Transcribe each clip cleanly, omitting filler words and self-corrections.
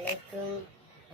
عليكم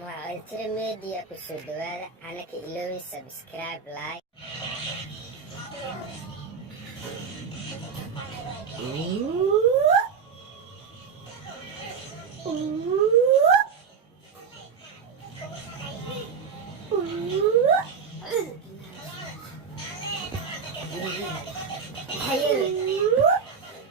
وعلى ميديا kusoo dhawaada anaka ilowin subscribe like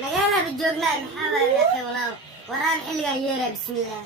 magaalada joognaa maxaa baa yaaqay walaaw waraan xilliga yeera bismillaah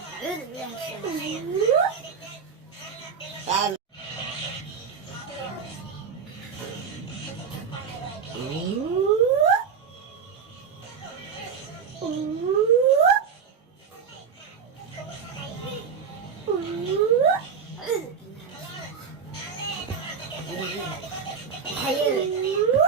a'uudu billahi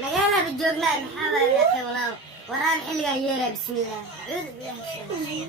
magaalada joognaa maxaa baa yaaqay walaaw waraan xilliga yeera bismillaah a'uudu billahi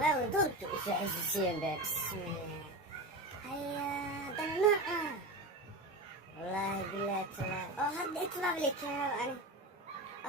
waaw doorka u xasuusiyeen bismillaah haya danaca wallahi billahi taala oo hadda itlab li kaab ani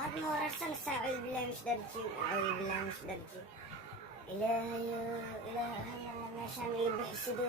aad ma wararsan saacid billahi mش darjin a'uudu billahi mش darjin ilaahayo ma shamil bixsido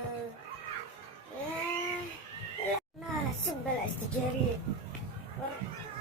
لا سبل استجارية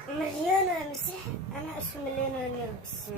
مليون مسح أنا اسم مليون بسم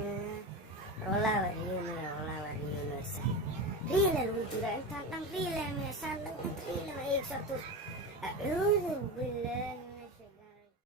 والله وريون مسح ريلا الوجود أنت ريلا ما يسال أنت ريلا ما يكسر أعوذ بالله